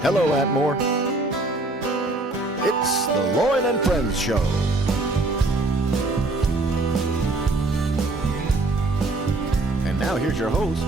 Hello, Atmore. It's the Lloyd and Friends Show. And now here's your host,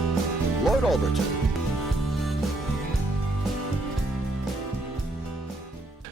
Lloyd Alberton.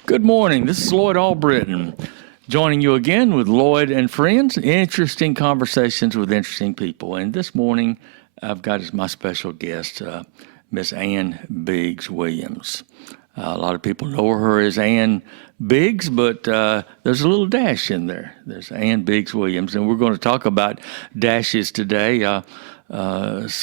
Good morning. This is Lloyd Albritton, joining you again with Lloyd and Friends. Interesting conversations with interesting people. And this morning, I've got as my special guest, Miss Ann Biggs Williams. A lot of people know her as Ann Biggs, but there's a little dash in there. There's Ann Biggs Williams, and we're going to talk about dashes today. Who was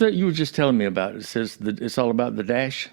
that you were just telling me about? It says that it's all about the dash.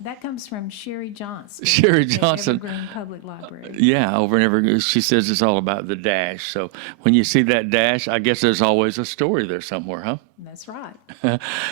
That comes from Sherry Johnson. Sherry at Johnson. Evergreen Public Library. Yeah, over and over. She says it's all about the dash. So when you see that dash, I guess there's always a story there somewhere, huh? That's right.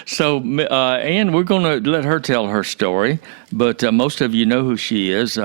So, Ann, we're going to let her tell her story, but most of you know who she is.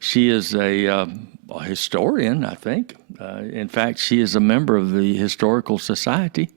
She is a historian, I think. In fact, she is a member of the Historical Society.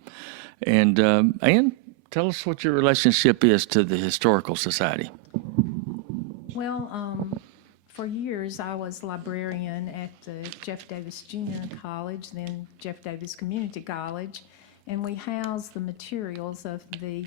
And Ann, tell us what your relationship is to the Historical Society. Well, for years I was librarian at the Jeff Davis Junior College, then Jeff Davis Community College, and we housed the materials of the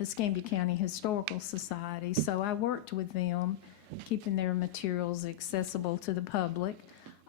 Escambia County Historical Society. So I worked with them, keeping their materials accessible to the public.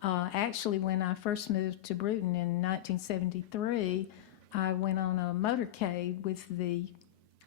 Actually, when I first moved to Bruton in 1973, I went on a motorcade with the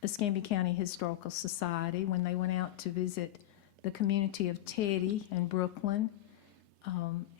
Escambia County Historical Society when they went out to visit the community of Teddy in Brooklyn.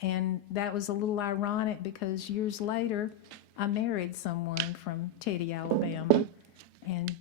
And that was a little ironic because years later, I married someone from Teddy, Alabama, and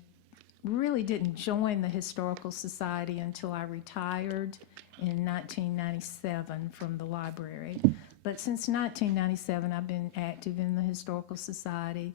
really didn't join the Historical Society until I retired in 1997 from the library. But since 1997, I've been active in the Historical Society,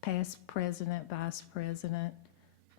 past president, vice president.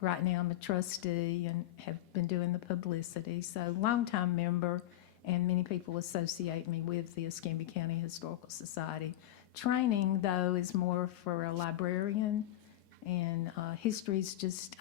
Right now I'm a trustee and have been doing the publicity. So longtime member, and many people associate me with the Escambia County Historical Society. Training, though, is more for a librarian, and history is just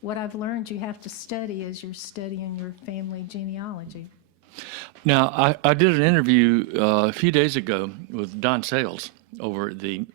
what I've learned you have to study as you're studying your family genealogy. Now, I did an interview a few days ago with Don Sales over at the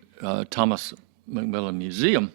Thomas McMillan Museum.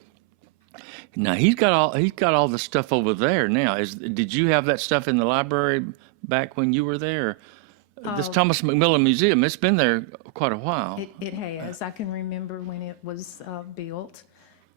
Now he's got all the stuff over there now. Did you have that stuff in the library back when you were there? This Thomas McMillan Museum, it's been there quite a while. It has. I can remember when it was built.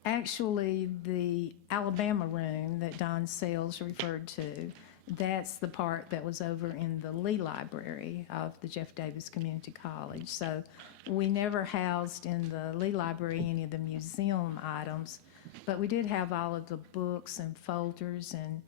Actually, the Alabama room that Don Sales referred to, that's the part that was over in the Lee Library of the Jeff Davis Community College. So we never housed in the Lee Library any of the museum items, but we did have all of the books and folders and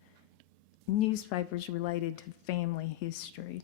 newspapers related to family history.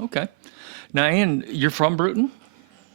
Okay. Now, Ann, you're from Bruton?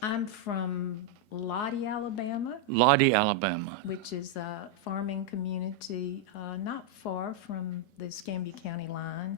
I'm from Lottie, Alabama. Lottie, Alabama. Which is a farming community not far from the Escambia County line.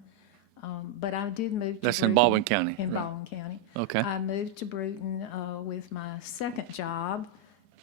But I did move to That's Bruton. in Baldwin County. In right. Baldwin County. Okay. I moved to Bruton with my second job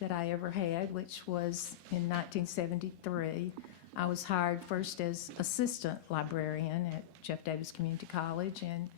that I ever had, which was in 1973. I was hired first as assistant librarian at Jeff Davis Community College, and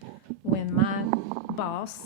when my boss,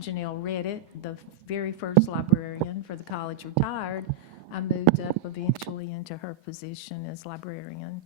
Janelle Redditt, the very first librarian for the college, retired, I moved up eventually into her position as librarian.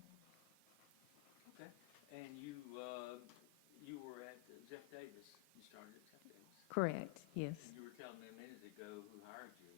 Okay. And you were at Jeff Davis. You started at Jeff Davis. Correct, yes. And you were telling me a minute ago who hired you.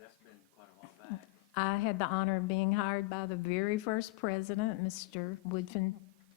That's been quite a while back. I had the honor of being hired by the very first president, Mr. Woodfin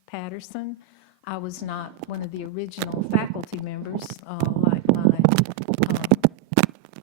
Patterson. I was not one of the original faculty members like my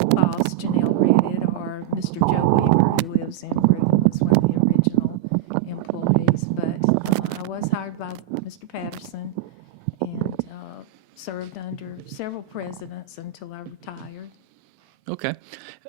boss, Janelle Redditt, or Mr. Joe Weaver, who lives in Bruton, was one of the original employees. But I was hired by Mr. Patterson and served under several presidents until I retired. Okay.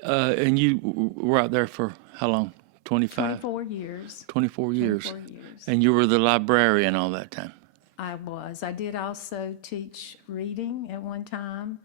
And you were out there for how long? 25? 24 years. 24 years. 24 years. And you were the librarian all that time? I was. I did also teach reading at one time,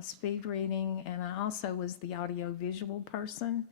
speed reading, and I also was the audio-visual person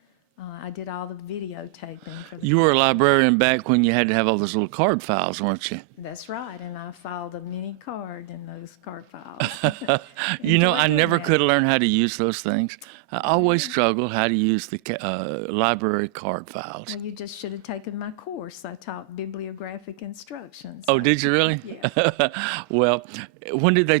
I did all the videotaping for the. You were a librarian back when you had to have all those little card files, weren't you? That's right, and I filed a mini card in those card files. You know, I Enjoyed doing never that. could learn how to use those things. I always struggled how to use the library card files. Well, you just should have taken my course. I taught bibliographic instructions. Oh, did you really? Yeah. Well, when did they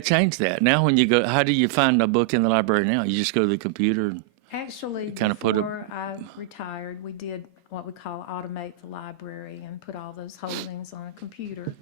change that? Now, when you go, how do you find a book in the library now? You just go to the computer. Actually, kinda put a- before I retired, we did what we call automate the library and put all those holdings on a computer.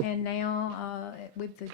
And now, with the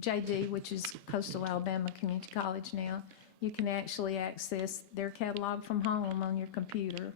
JD, which is Coastal Alabama Community College now, you can actually access their catalog from home on your computer.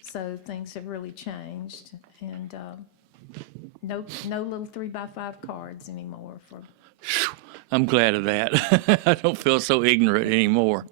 So things have really changed, and no little 3x5 cards anymore for. I'm glad of that. I don't feel so ignorant anymore.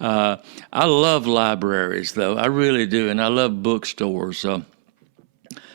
I love libraries, though. I really do, and I love bookstores.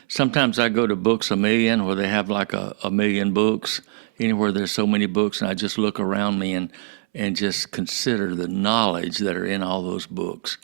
Sometimes I go to Books A Million, where they have like a million books, anywhere there's so many books, and I just look around me and just consider the knowledge that are in all those books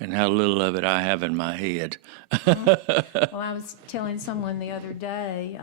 and how little of it I have in my head. Well, I was telling someone the other day,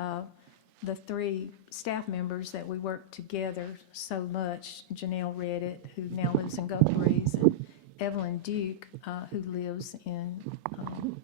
the three staff members that we work together so much, Janelle Reddit, who now lives in Gulf Breeze, and Evelyn Duke, who lives in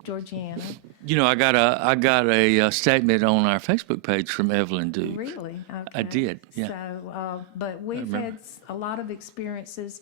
Georgiana. You know, I got a statement on our Facebook page from Evelyn Duke. Really? I Okay. did, yeah. So, but we've remember. had a lot of experiences.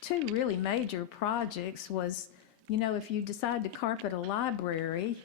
Two really major projects was, if you decide to carpet a library,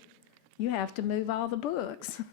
you have to move all the books.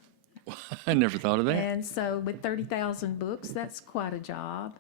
I never thought of that. And so with 30,000 books, that's quite a job.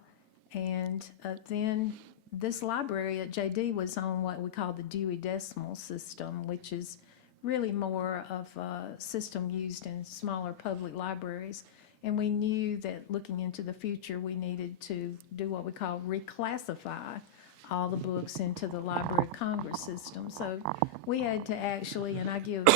And then this library at JD was on what we call the Dewey Decimal System, which is really more of a system used in smaller public libraries. And we knew that looking into the future, we needed to do what we call reclassify all the books into the Library of Congress system. So we had to actually, and I give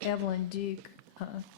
Evelyn Duke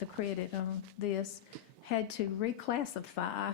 the credit on this, had to reclassify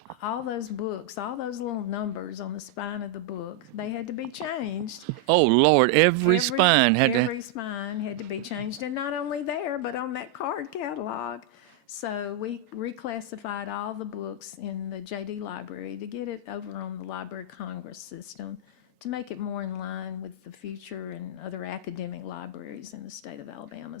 all those books, all those little numbers on the spine of the book. They had to be changed. Oh, Lord, every spine had to. Every spine had to be changed, and not only there, but on that card catalog. So we reclassified all the books in the JD Library to get it over on the Library of Congress system to make it more in line with the future and other academic libraries in the state of Alabama.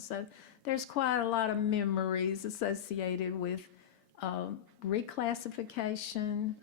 So there's quite a lot of memories associated with reclassification,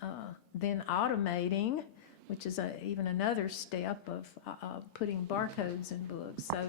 then automating, which is even another step of putting barcodes in books. So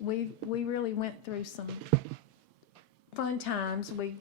we really went through some fun times. We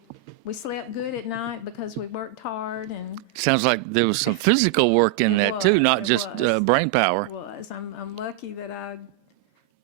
slept good at night because we worked hard, and Sounds like there was some physical work in that too, not it just was. brain power. it was. I'm lucky that I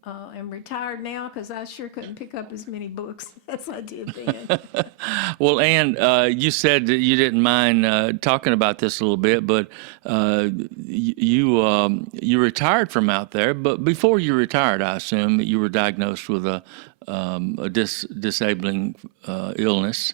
am retired now, because I sure couldn't pick up as many books as I did then. Well, Ann, you said that you didn't mind talking about this a little bit, but you retired from out there. But before you retired, I assume that you were diagnosed with a disabling illness.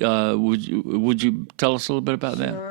Would you tell us a little bit about that? Sure.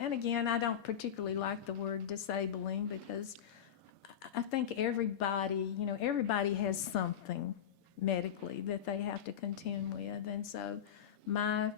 And again, I don't particularly like the word disabling, because I think everybody has something medically that they have to contend with. And so my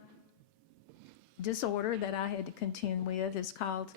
disorder that I had to contend with is called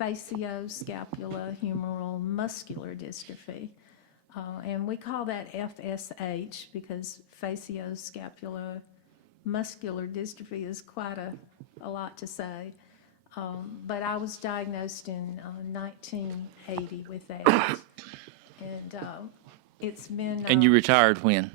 facioscapulohumeral muscular dystrophy. And we call that FSH because facioscapular muscular dystrophy is quite a lot to say. But I was diagnosed in 1980 with that. And it's been... And you retired when?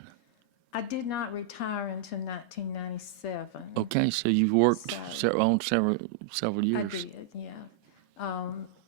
I did not retire until 1997. Okay, so you worked So- on several years. I did, yeah.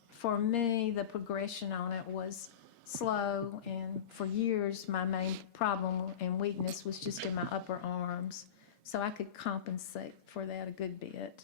For me, the progression on it was slow, and for years, my main problem and weakness was just in my upper arms. So I could compensate for that a good bit,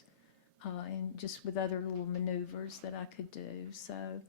and just with other little maneuvers that I could do. So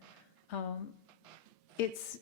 it's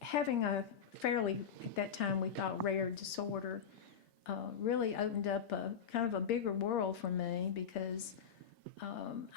having a fairly, at that time we thought, rare disorder really opened up a kind of a bigger world for me, because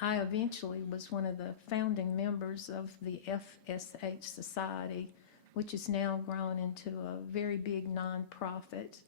I eventually was one of the founding members of the FSH Society, which has now grown into a very big nonprofit,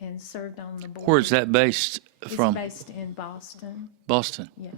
and served on the board. Where is that based from? It's based in Boston. Boston. Yeah,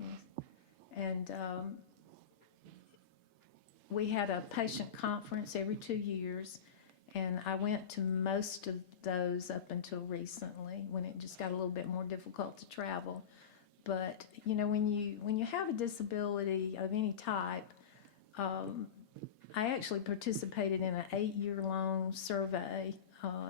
yes. And we had a patient conference every 2 years, and I went to most of those up until recently, when it just got a little bit more difficult to travel. But you know, when you have a disability of any type, I actually participated in an 8-year-long survey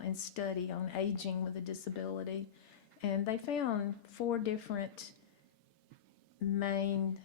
and study on aging with a disability, and they found 4 different main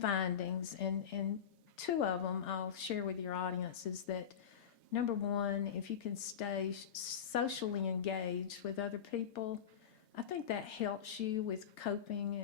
findings, and 2 of them I'll share with your audience. Is that number 1, if you can stay socially engaged with other people, I think that helps you with coping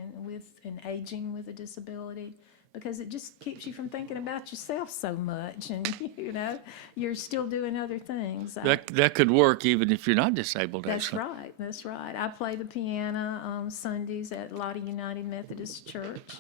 and aging with a disability, because it just keeps you from thinking about yourself so much, and you know, you're still doing other things. That could work even if you're not disabled. That's actually. right. That's right. I play the piano on Sundays at Lottie United Methodist Church.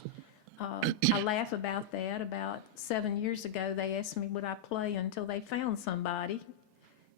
I laugh about that. About 7 years ago, they asked me would I play until they found somebody,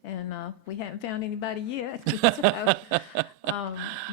and we haven't found anybody yet. So,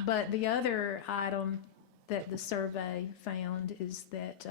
but the other item that the survey found is that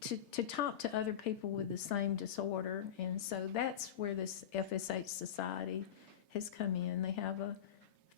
to talk to other people with the same disorder, and so that's where this FSH Society has come in. They have a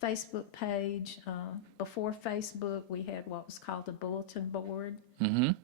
Facebook page. Before Facebook, we had what was called a bulletin board, and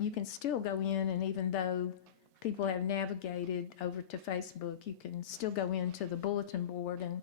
you can still go in, and even though people have navigated over to Facebook, you can still go into the bulletin board, and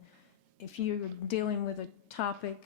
if you're dealing with a topic,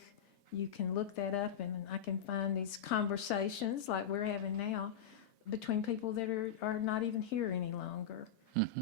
you can look that up, and I can find these conversations like we're having now between people that are not even here any longer.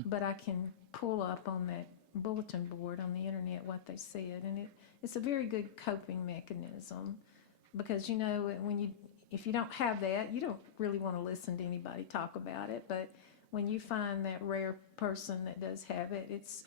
But I can pull up on that bulletin board on the internet what they said, and it's a very good coping mechanism, because you know, if you don't have that, you don't really want to listen to anybody talk about it. But when you find that rare person that does have it, it's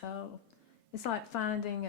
like finding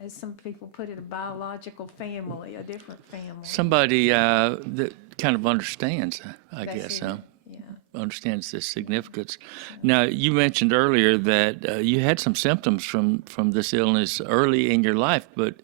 as some people put it, a biological family, a different family. Somebody that kind of understands, I That's guess, it. Yeah. understands the significance. Now, you mentioned earlier that you had some symptoms from this illness early in your life, but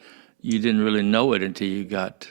you didn't really know it until you got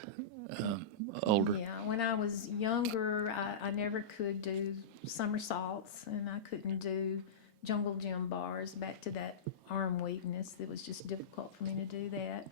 older. Yeah, when I was younger, I never could do somersaults, and I couldn't do jungle gym bars, back to that arm weakness. It was just difficult for me to do that.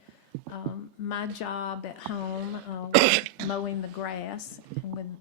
My job at home was mowing the grass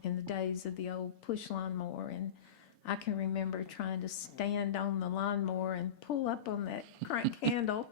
in the days of the old push lawnmower, and I can remember trying to stand on the lawnmower and pull up on that crank handle,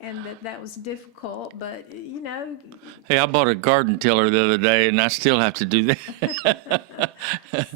and that was difficult, but you know. Hey, I bought a garden tiller the other day, and I still have to do that.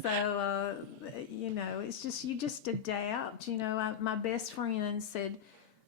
So, you know, it's just, you just adapt. You know, my best friend said,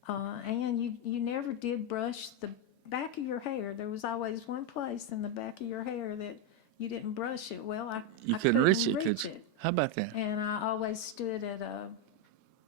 Ann, you never did brush the back of your hair. There was always one place in the back of your hair that you didn't brush it. Well, I couldn't reach it. How about that? And I always stood at a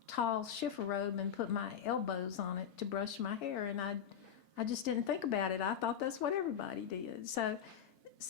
tall shiffer robe and put my elbows on it to brush my hair, and I just didn't think about it. I thought that's what everybody did. So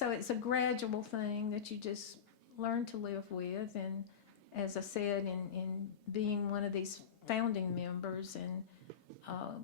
it's a gradual thing that you just learn to live with. And as I said, in being one of these founding members and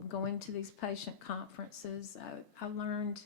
going to these patient conferences, I learned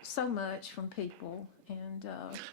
so much from people. And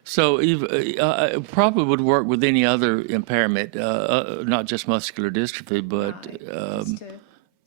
so it probably would work with any other impairment, not just muscular dystrophy, but just to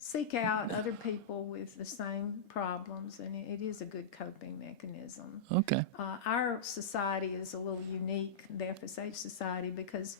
seek out other people with the same problems, and it is a good coping mechanism. Okay. Our society is a little unique, the FSH Society, because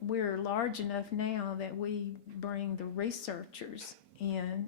we're large enough now that we bring the researchers in,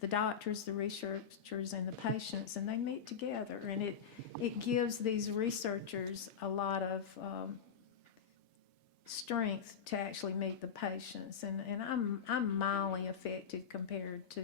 the doctors, the researchers, and the patients, and they meet together, and it gives these researchers a lot of strength to actually meet the patients, and I'm mildly affected compared to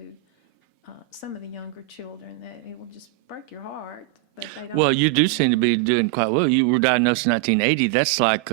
some of the younger children that it will just break your heart. But they don't. Well, you do seem to be doing quite well. You were diagnosed in 1980. That's like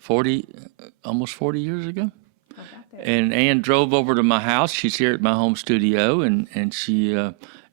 40, almost 40 years ago. How about that? And Ann drove over to my house. She's here at my home studio, and she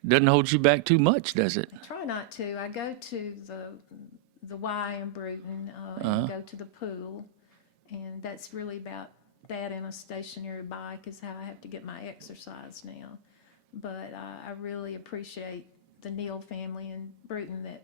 doesn't hold you back too much, does it? Try not to. I go to the Y in Bruton and go to the pool, and that's really about that, and a stationary bike is how I have to get my exercise now. But I really appreciate the Neal family in Bruton that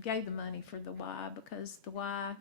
gave the money for the Y, because the Y,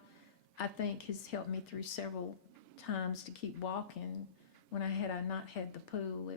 I think, has helped me through several times to keep walking. When I not had the pool,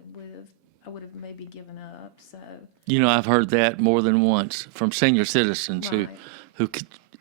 I would have maybe given up. So You know, I've heard that more than once from senior citizens Right. who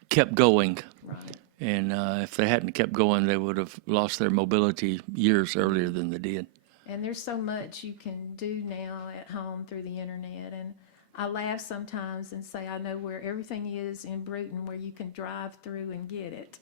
kept going. right. And if they hadn't kept going, they would have lost their mobility years earlier than they did. And there's so much you can do now at home through the internet. And I laugh sometimes and say I know where everything is in Bruton where you can drive through and get it.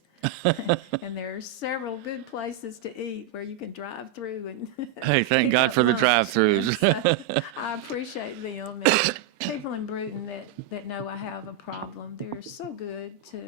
And there are several good places to eat where you can drive through and Hey, thank pick God up for the lunch. drive-throughs. So I appreciate them. And people in Bruton that know I have a problem, they're so good to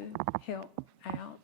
help out.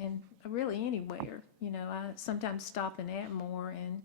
And really anywhere, I sometimes stop in Atmore and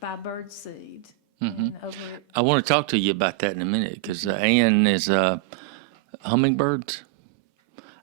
buy bird seed. And over I want to talk to you about that in a minute, because Ann is hummingbirds.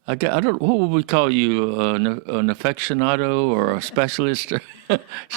I don't. What would we call you? An aficionado or a specialist?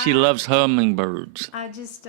She loves hummingbirds. I just,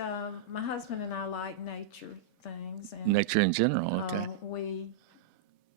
my husband and I like nature things. And Nature in general. Okay. we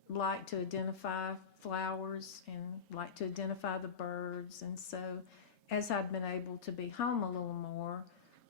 like to identify flowers and like to identify the birds. And so as I've been able to be home a little more,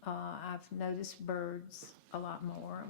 I've noticed birds a lot more.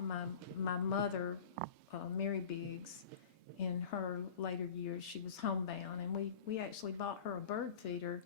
My mother, Mary Biggs, in her later years, she was homebound, and we actually bought her a bird feeder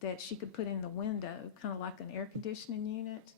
that she could put in the window, kind of like an air conditioning unit.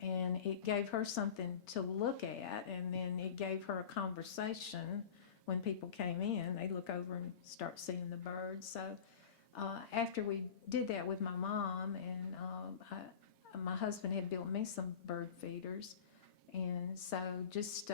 And it gave her something to look at, and then it gave her a conversation. When people came in, they'd look over and start seeing the birds. So after we did that with my mom, and my husband had built me some bird feeders, and so just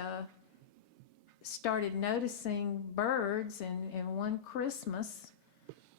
started noticing birds, and one Christmas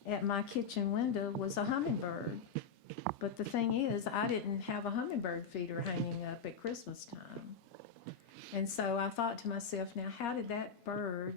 at my kitchen window was a hummingbird. But the thing is, I didn't have a hummingbird feeder hanging up at Christmas time. And so I thought to myself, now how did that bird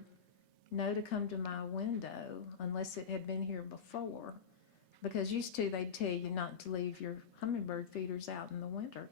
know to come to my window unless it had been here before? Because used to they'd tell you not to leave your hummingbird feeders out in the winter.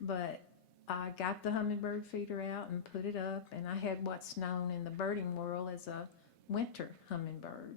But I got the hummingbird feeder out and put it up, and I had what's known in the birding world as a winter hummingbird.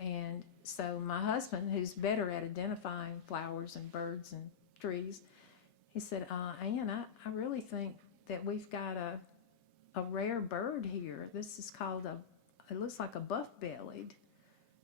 And so my husband, who's better at identifying flowers and birds and trees, he said, Ann, I really think that we've got a rare bird here. This is called it looks like a buff-bellied.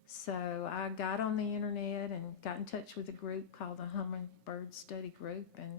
So I got on the internet and got in touch with a group called the Hummingbird Study Group, and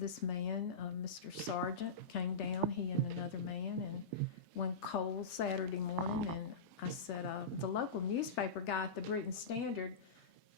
this man, Mr. Sargent, came down, he and another man, and one cold Saturday morning, and I said, the local newspaper guy at the Bruton Standard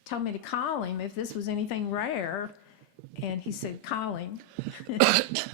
told me to call him if this was anything rare, and he said, call him.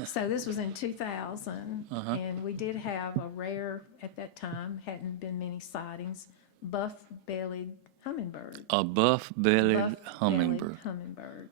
So this was in 2000, and we did have a rare, at that time, hadn't been many sightings, buff-bellied hummingbird. A buff-bellied hummingbird.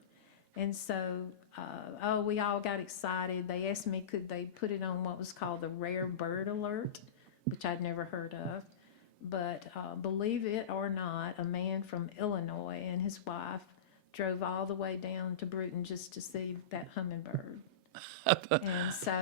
And so, we all got excited. They asked me could they put it on what was called the Rare Bird Alert, which I'd never heard of. But believe it or not, a man from Illinois and his wife drove all the way down to Bruton just to see that hummingbird. And so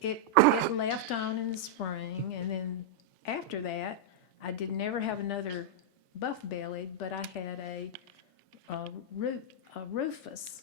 it left on in the spring, and then after that, I did never have another buff-bellied, but I had a rufous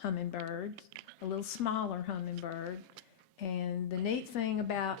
hummingbird, a little smaller hummingbird. And the neat thing about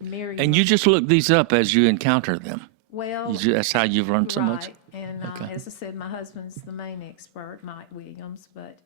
Mary... And you just look these up as you encounter them. Well, That's how you've learned so much? right. And as I said, my husband's the main expert, Mike Williams, but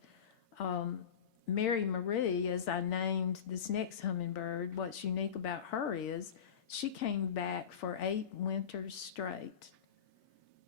Mary Marie, as I named this next hummingbird, what's unique about her is she came back for 8 winters straight,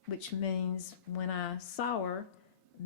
which means when I saw her,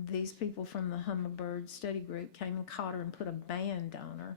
these people from the Hummingbird Study Group came and caught her and put a band on her.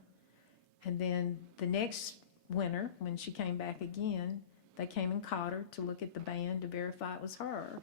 And then the next winter, when she came back again, they came and caught her to look at the band to verify it was her.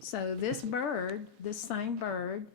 So this bird, this same bird,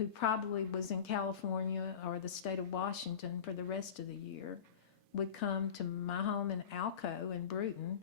who probably was in California or the state of Washington for the rest of the year, would come to my home in Alco in Bruton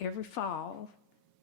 every fall,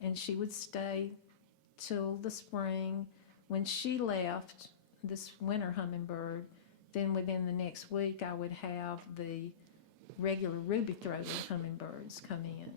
and she would stay till the spring. When she left, this winter hummingbird, then within the next week I would have the regular ruby-throated hummingbirds come in.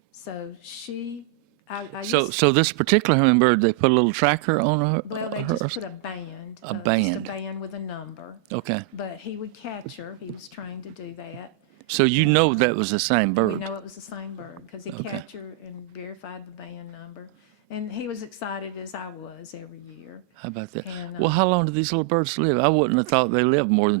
So So this particular hummingbird, they put a little tracker on her? well, they just put a band. A Just band. a band with a number. Okay. But he would catch her. He was trained to do that. So you know that was the same We bird? know it was the same bird because he Okay. captured her and verified the band number. And he was excited as I was every year. How about that? And, Well, how long do these little birds live? I wouldn't have thought they lived more than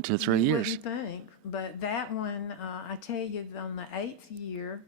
2 or 3 years. Wouldn't think, but that one, I tell you, on the 8th year,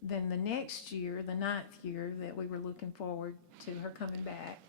then the next year, the 9th year that we were looking forward to her coming back,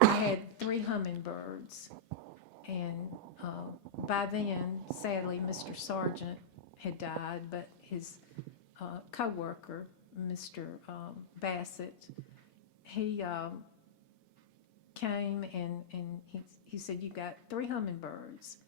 we had 3 hummingbirds. And by then, sadly, Mr. Sargent had died, but his co-worker, Mr. Bassett, he came and he said, "You got 3 hummingbirds,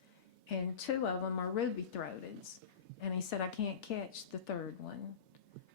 and 2 of them are ruby-throateds." And he said, "I can't catch the 3rd one."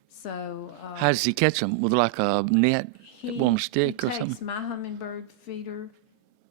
So How does he catch them? With like a net on a stick or he takes something? my hummingbird feeder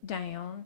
down,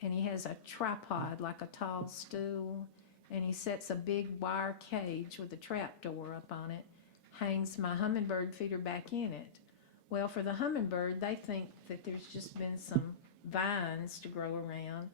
and he has a tripod like a tall stool, and he sets a big wire cage with a trap door up on it, hangs my hummingbird feeder back in it. Well, for the hummingbird, they think that there's just been some vines to grow around,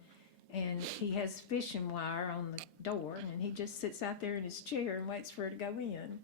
and he has fishing wire on the door, and he just sits out there in his chair and waits for her to go in.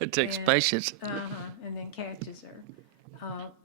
It takes And- patience. And then catches her.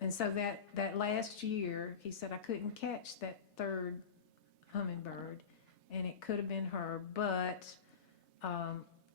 And so that last year, he said, I couldn't catch that 3rd hummingbird, and it could have been her, but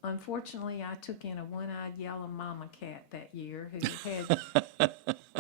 unfortunately, I took in a one-eyed yellow mama cat that year who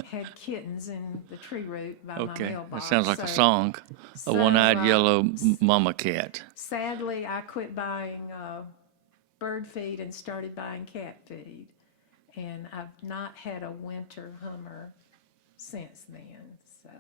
had kittens in the tree root by my Okay, mailbox. that sounds like a So- song. A so, one-eyed yellow mama cat. Sadly, I quit buying bird feed and started buying cat feed. And I've not had a winter hummer since then. So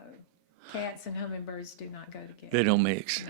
cats and hummingbirds do not go together. They don't mix.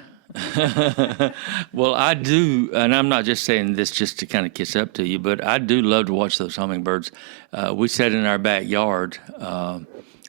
Well, I do, and I'm not just saying this just to kind of kiss up to you, but I do love to watch those hummingbirds. We sit in our backyard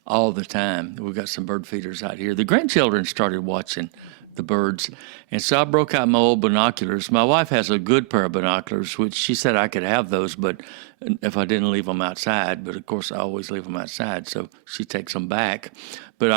all the time. We've got some bird feeders out here. The grandchildren started watching the birds, and so I broke out my old binoculars. My wife has a good pair of binoculars, which she said I could have those, but if I didn't leave them outside. But of course, I always leave them outside, so she takes them back. But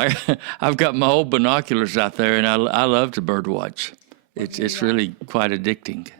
I've got my old binoculars out there, and I love to bird watch. It's really quite addicting.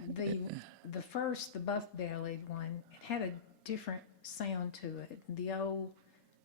The first, the buff-bellied one, it had a different sound to it.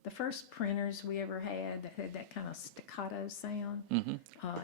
The first printers we ever had that had that kind of staccato sound,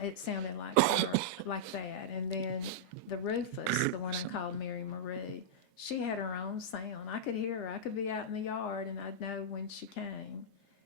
it sounded like her, like that. And then the Rufus, the one I called Mary Marie, she had her own sound. I could hear her. I could be out in the yard, and I'd know when she came.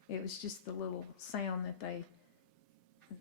It was just the little sound that they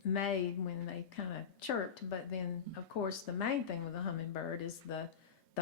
made when they kind of chirped. But then, of course, the main thing with a hummingbird is the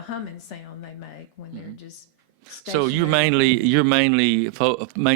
humming sound they make when they're just So your main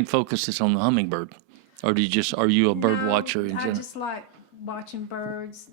focus is on the hummingbird, or are you a bird No, watcher in I general? just like watching birds.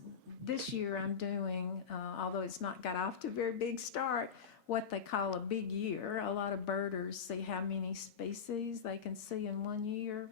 This year I'm doing, although it's not got off to a very big start, what they call a big year. A lot of birders see how many species they can see in one year.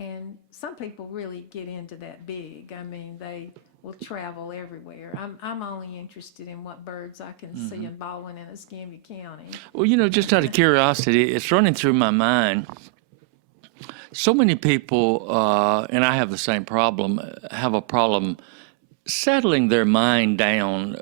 And some people really get into that big. I mean, they will travel everywhere. I'm only interested in what birds I can see in Baldwin and Escambia County. Well, just out of curiosity, it's running through my mind. So many people, and I have the same problem, have a problem settling their mind down,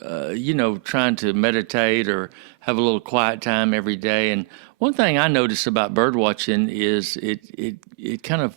trying to meditate or have a little quiet time every day. And one thing I notice about bird watching is it kind of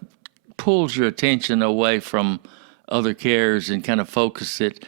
pulls your attention away from other cares and kind of focus it.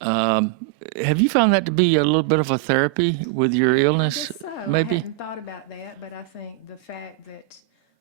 Have you found that to be a little bit of a therapy with your illness? Guess so. Maybe? I hadn't thought about that, but I think the fact that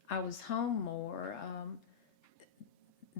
I was home more,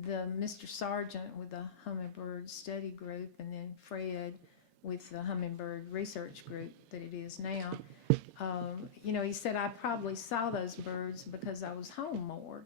the Mr. Sargent with the Hummingbird Study Group, and then Fred with the Hummingbird Research Group that it is now, he said I probably saw those birds because I was home more.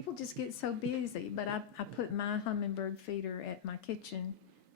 people just get so busy, but I put my hummingbird feeder at my kitchen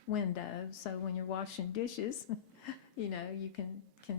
window, so when you're washing dishes, you know, you can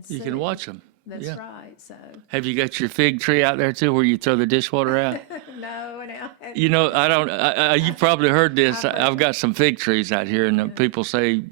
see. You can watch them. That's Yeah. right, so. Have you got your fig tree out there too, where you throw the dishwater out? No, no. You know, I don't. You probably heard this. I've got some fig trees out here, and people say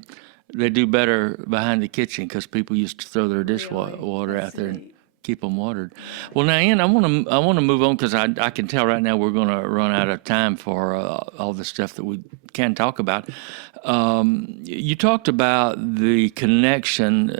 they do better behind the kitchen because people used to throw their dishwater Really? out there and Neat. keep them watered. Well, now, Ann, I want to move on because I can tell right now we're going to run out of time for all the stuff that we can talk about. You talked about the connection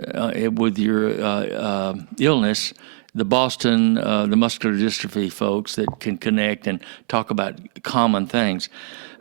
with your illness, the Boston, the muscular dystrophy folks that can connect and talk about common things.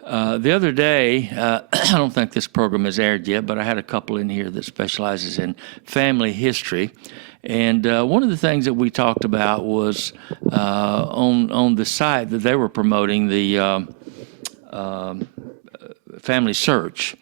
The other day, I don't think this program has aired yet, but I had a couple in here that specializes in family history. And one of the things that we talked about was on the site that they were promoting, the Family Search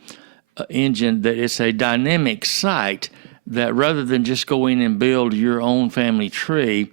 engine, that it's a dynamic site that rather than just go in and build your own family tree,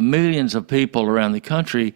millions of people around the country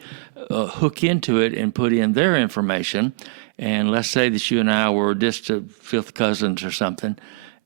hook into it and put in their information. And let's say that you and I were distant fifth cousins or something,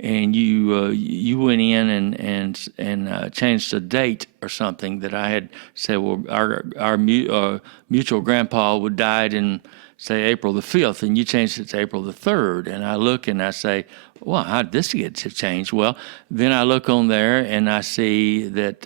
and you went in and changed the date or something that I had said, well, our mutual grandpa would died in, say, April the 5th, and you changed it to April the 3rd. And I look and I say, well, how did this get to change? Well, then I look on there and I see that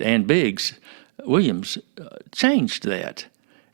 Ann Biggs Williams changed that.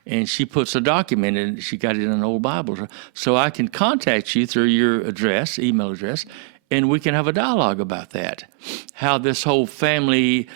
And she puts a document in, she got it in an old Bible. So I can contact you through your address, email address, and we can have a dialogue about that. How this whole families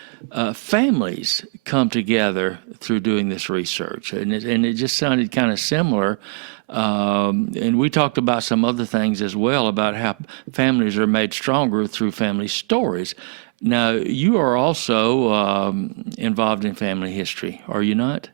come together through doing this research. And it just sounded kind of similar. And we talked about some other things as well, about how families are made stronger through family stories. Now, you are also involved in family history, are you not?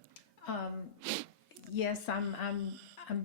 Yes, I'm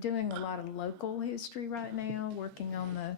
doing a lot of local history right now, working on the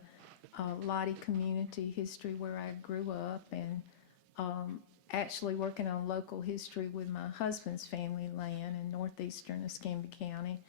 Lottie community history where I grew up, and actually working on local history with my husband's family land in northeastern Escambia County.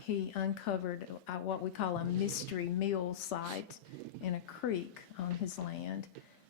He uncovered what we call a mystery mill site in a creek on his land.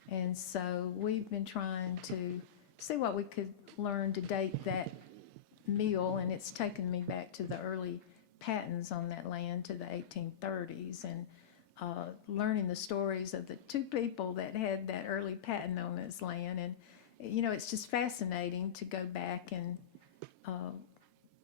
And so we've been trying to see what we could learn to date that mill, and it's taken me back to the early patents on that land to the 1830s, and learning the stories of the two people that had that early patent on this land. And, you know, it's just fascinating to go back and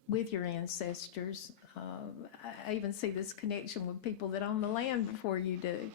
with your ancestors. I even see this connection with people that own the land before you do.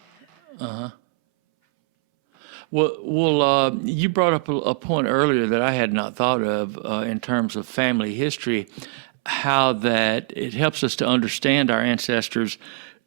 Uh-huh. Well, you brought up a point earlier that I had not thought of in terms of family history, how that it helps us to understand our ancestors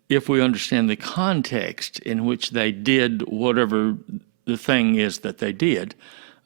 if we understand the context in which they did whatever the thing is that they did.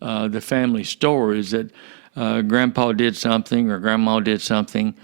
The family stories that grandpa did something or grandma did something.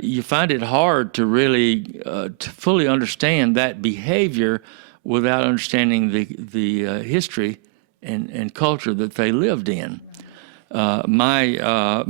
You find it hard to really to fully understand that behavior without understanding the history and culture that they lived in. My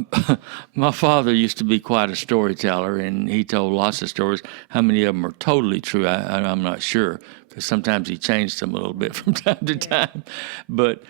father used to be quite a storyteller, and he told lots of stories. How many of them are totally true, I'm not sure, because sometimes he changed them a little bit from time to time. But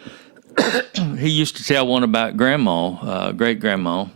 he used to tell one about grandma, great-grandma,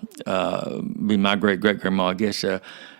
be my great-great-grandma, I guess,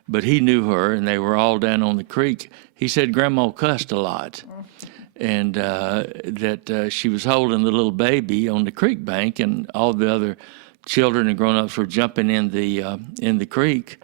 but he knew her, and they were all down on the creek. He said grandma cussed a lot, and that she was holding the little baby on the creek bank, and all the other children and grown-ups were jumping in the creek,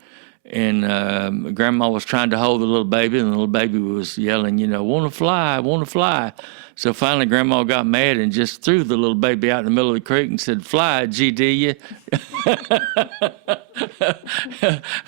and grandma was trying to hold the little baby, and the little baby was yelling, you know, want to fly, want to fly. So finally grandma got mad and just threw the little baby out in the middle of the creek and said, fly, GD you.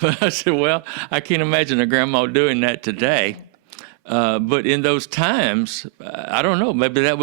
But I said, well, I can't imagine a grandma doing that today. But in those times, I don't know, maybe that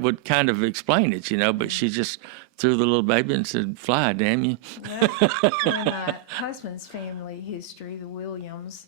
would kind of explain it, you know, but she just threw the little baby and said, fly, damn you. Well, in my husband's family history, the Williams.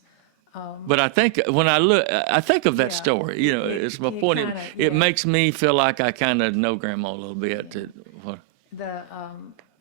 But I think when I think of that Yeah. story, you know, it's my point. Kinda, It yeah. makes me feel like I kind of know grandma a little bit.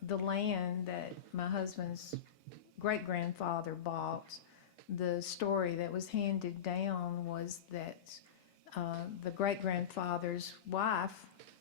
The land that my husband's great-grandfather bought. The story that was handed down was that the great-grandfather's wife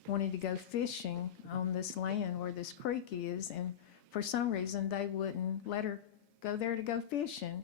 wanted to go fishing on this land where this creek is, and for some reason they wouldn't let her go there to go fishing.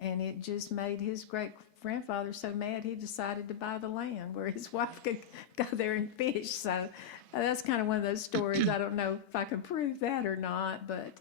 And it just made his great-grandfather so mad he decided to buy the land where his wife could go there and fish. So that's kind of one of those stories. I don't know if I can prove that or not, but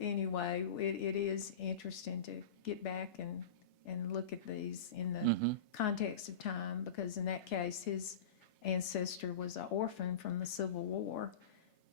anyway, it is interesting to get back and look at these in the context of time, because in that case, his ancestor was an orphan from the Civil War.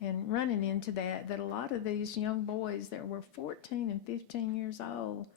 And running into that a lot of these young boys that were 14 and 15 years old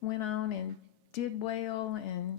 went on and did well and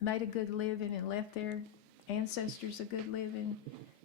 made a good living and left their ancestors a good living.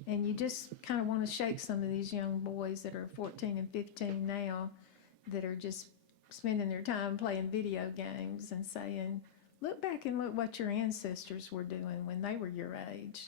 And you just kind of want to shake some of these young boys that are 14 and 15 now that are just spending their time playing video games and saying, look back and look what your ancestors were doing when they were your age.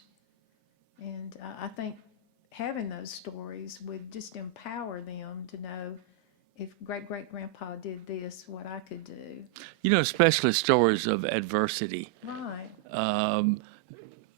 And I think having those stories would just empower them to know, if great-great-grandpa did this, what I could do. You know, especially stories of adversity. Right.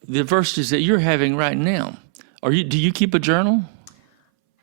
The adversities that you're having right now. Do you keep a journal?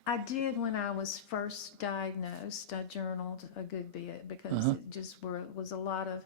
I did when I was first diagnosed. I journaled a good bit because it just was a lot of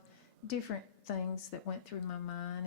different things that went through my mind.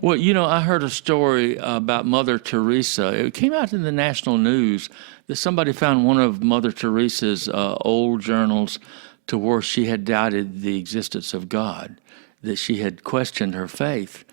Well, you know, I heard a story about Mother Teresa. It came out in the national news that somebody found one of Mother Teresa's old journals to where she had doubted the existence of God, that she had questioned her faith.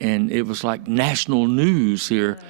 And it was like national news here.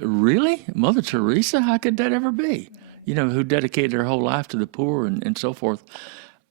Really? Mother Teresa? How could that ever be? You know, who dedicated her whole life to the poor and so forth.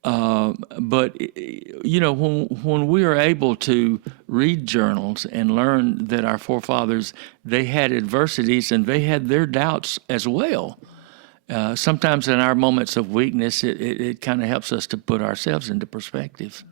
But, you know, when we are able to read journals and learn that our forefathers, they had adversities and they had their doubts as well. Sometimes in our moments of weakness, it kind of helps us to put ourselves into perspective.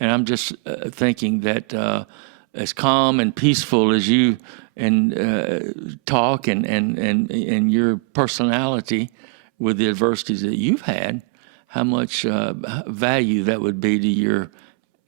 And I'm just thinking that as calm and peaceful as you and talk and your personality with the adversities that you've had, how much value that would be to your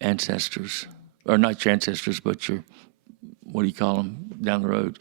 ancestors, or not your ancestors, but your, what do you call them down the road?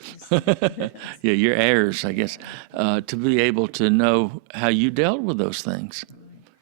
Yeah, your heirs, I guess, to be able to know how you dealt with those things.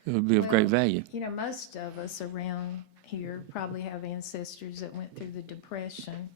It would be of great value. You know, most of us around here probably have ancestors that went through the Depression,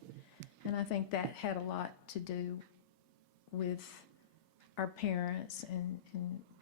and I think that had a lot to do with our parents and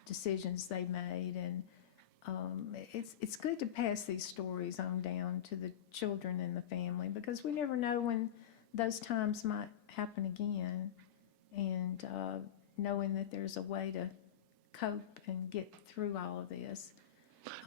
decisions they made. And it's good to pass these stories on down to the children in the family, because we never know when those times might happen again. And knowing that there's a way to cope and get through all of this.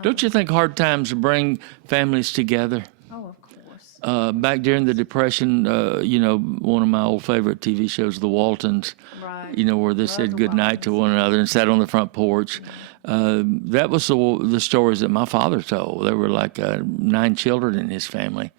Don't you think hard times bring families together? Oh, of course. Back during the Depression, you know, one of my old favorite TV shows, The Waltons, Right. you know, where they Love said The good night to Waltons. one another and sat on the front porch. That was the stories that my father told. There were like 9 children in his family.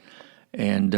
And,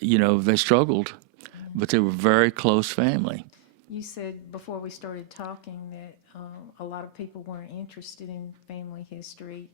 you know, they struggled, but they were a very close family. You said before we started talking that a lot of people weren't interested in family history.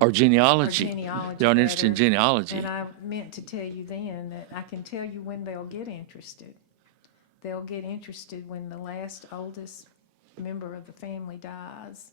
Or genealogy. Genealogy, They aren't interested in rather. genealogy. And I meant to tell you then that I can tell you when they'll get interested. They'll get interested when the last oldest member of the family dies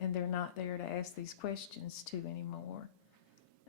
and they're not there to ask these questions to anymore.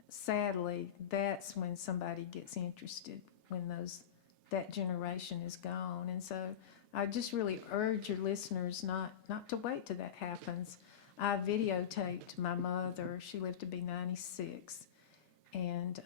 Sadly, that's when somebody gets interested, when that generation is gone. And so I just really urge your listeners not to wait till that happens. I videotaped my mother. She lived to be 96. And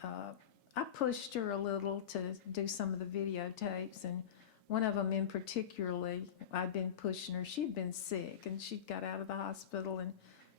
I pushed her a little to do some of the videotapes. And one of them in particularly, I'd been pushing her. She'd been sick, and she got out of the hospital and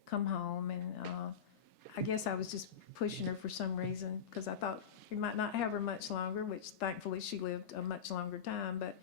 come home. And I guess I was just pushing her for some reason, because I thought we might not have her much longer, which thankfully she lived a much longer time. But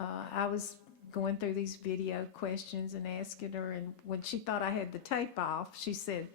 I was going through these video questions and asking her, and when she thought I had the tape off, she said,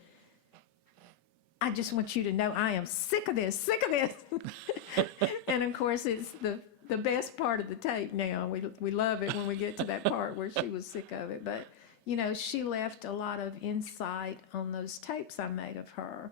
"I just want you to know I am sick of this, sick of this." And of course, it's the best part of the tape now. We love it when we get to that part where she was sick of it. But you know, she left a lot of insight on those tapes I made of her.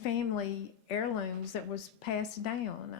Family heirlooms that was passed down,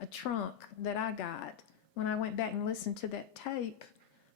a trunk that I got. When I went back and listened to that tape,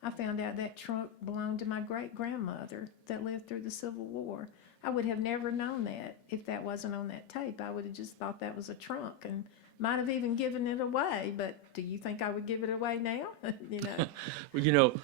I found out that trunk belonged to my great-grandmother that lived through the Civil War. I would have never known that if that wasn't on that tape. I would have just thought that was a trunk and might have even given it away. But do you think I would give it away now? You know. Well, you know,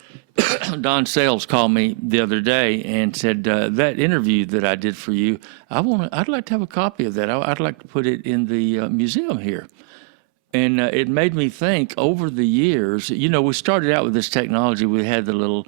Don Sales called me the other day and said that interview that I did for you, I'd like to have a copy of that. I'd like to put it in the museum here. And it made me think over the years, you know, we started out with this technology. We had the little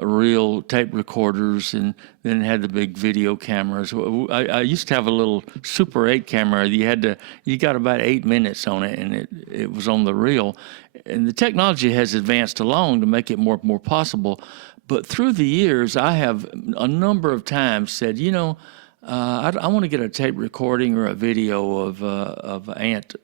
reel tape recorders and then had the big video cameras. I used to have a little Super 8 camera. You got about 8 minutes on it, and it was on the reel. And the technology has advanced along to make it more possible. But through the years, I have a number of times said, you know, I want to get a tape recording or a video of Aunt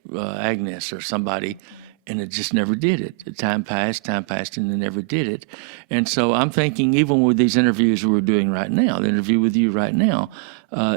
Agnes or somebody, and it just never did it. Time passed, and they never did it. And so I'm thinking, even with these interviews we're doing right now, the interview with you right now,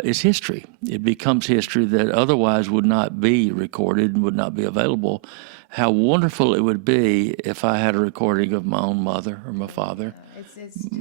is history. It becomes history that otherwise would not be recorded and would not be available. How wonderful it would be if I had a recording of my own mother or my father,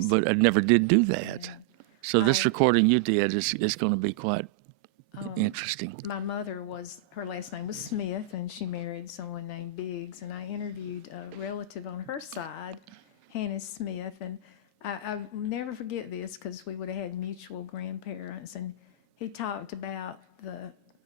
but I never did do that. So this recording you did is going to be quite interesting. My mother her last name was Smith, and she married someone named Biggs, and I interviewed a relative on her side, Hannah Smith, and I'll never forget this because we would have had mutual grandparents, and he talked about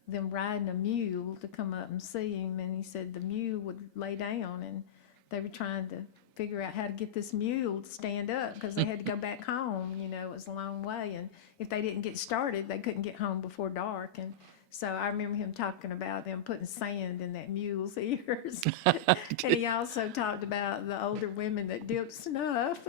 them riding a mule to come up and see him, and he said the mule would lay down, and they were trying to figure out how to get this mule to stand up because they had to go back home. You know, it was a long way, and if they didn't get started, they couldn't get home before dark. And so I remember him talking about them putting sand in that mule's ears. And he also talked about the older women that dipped snuff,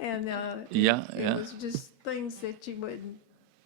and it was just things that you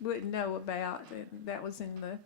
wouldn't know about. And that was in the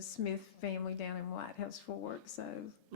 Smith family down in White House Fork. So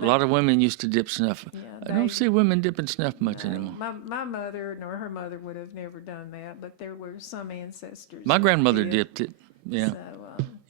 a lot of women used to dip snuff. Yeah, I don't see women dipping snuff much anymore. My mother nor her mother would have never done that, but there were some ancestors. My grandmother dipped it. Yeah. So,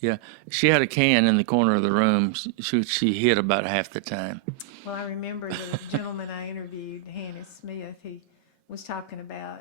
yeah. She had a can in the corner of the room. She hid about half the time. well, I remember the gentleman I interviewed, Hannah Smith, he was talking about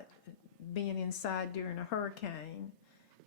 being inside during a hurricane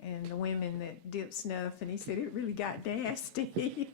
and the women that dip snuff, and he said it really got nasty.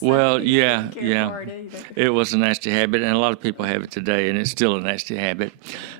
Well, he yeah, didn't care yeah. for it either. It was a nasty habit, and a lot of people have it today, and it's still a nasty habit.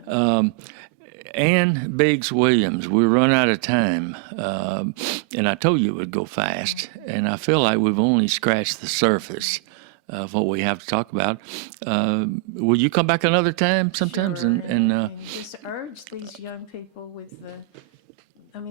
Ann Biggs Williams, we run out of time, and I told you it would go fast, and I feel like we've only scratched the surface of what we have to talk about. Will you come back another time sometimes? Sure, And just urge these young people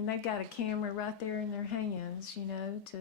they've got a camera right there in their hands, you know, to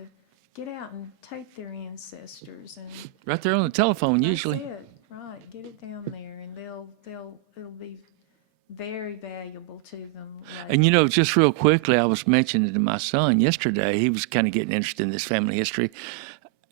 get out and tape their ancestors and right there on the telephone, usually. that's it, right? Get it down there, and it'll be very valuable to them later. And you know, just real quickly, I was mentioning to my son yesterday. He was kind of getting interested in this family history.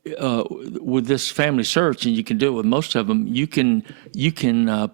With this family search, and you can do it with most of them. You can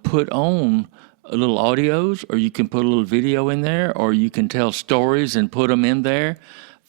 put on little audios, or you can put a little video in there, or you can tell stories and put them in there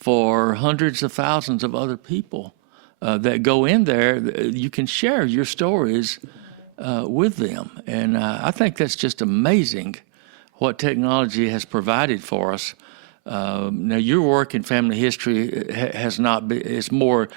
for hundreds of thousands of other people that go in there. You can share your stories with them, and I think that's just amazing what technology has provided for us. Now, your work in family history has not been, it's more.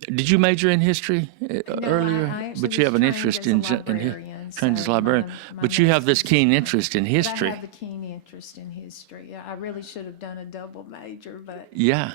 Did you major in history earlier? I But you have an interest in trained as a librarian. But you have this keen interest in history. I have a keen interest in history. I really should have done a double major, but Yeah.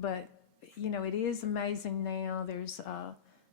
but you know, it is amazing now. There's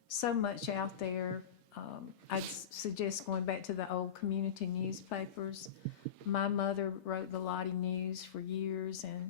so much out there. I'd suggest going back to the old community newspapers. My mother wrote the Lottie News for years, and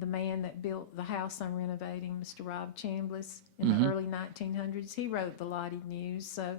the man that built the house I'm renovating, Mr. Rob Chambliss, in the early 1900s, he wrote the Lottie News. So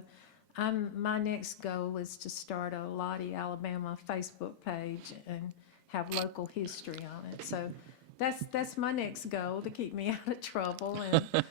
my next goal is to start a Lottie, Alabama Facebook page and have local history on it. So that's my next goal, to keep me out of trouble, and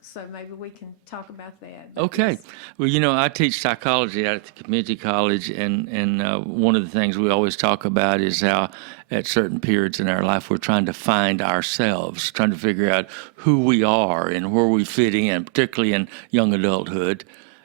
so maybe we can talk about that. Okay. Well, I teach psychology out at the community college, and one of the things we always talk about is how at certain periods in our life we're trying to find ourselves, trying to figure out who we are and where we fit in, particularly in young adulthood.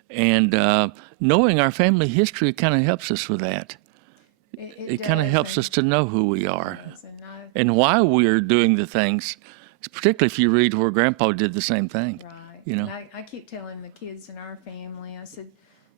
And knowing our family history kind of helps us with that. It kind of helps us to know who we are and why we're doing the things, particularly if you read where Grandpa did the same thing. Right. You know. And I keep telling the kids in our family, I said,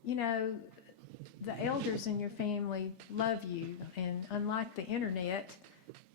the elders in your family love you, and unlike the internet,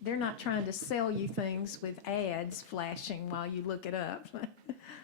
they're not trying to sell you things with ads flashing while you look it up.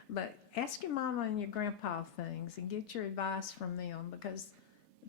But ask your mama and your grandpa things and get your advice from them, because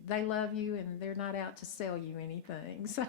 they love you and they're not out to sell you anything. So.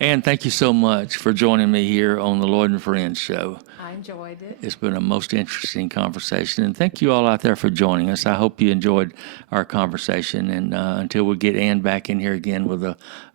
And thank you so much for joining me here on the Lloyd and Friends show. I enjoyed it. It's been a most interesting conversation, and thank you all out there for joining us. I hope you enjoyed our conversation, and until we get Ann back in here again with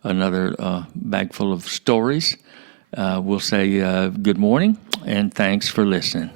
another bag full of stories, we'll say good morning and thanks for listening.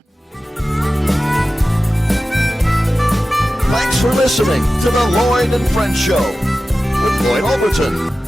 Thanks for listening to the Lloyd and Friends Show with Lloyd Alberton.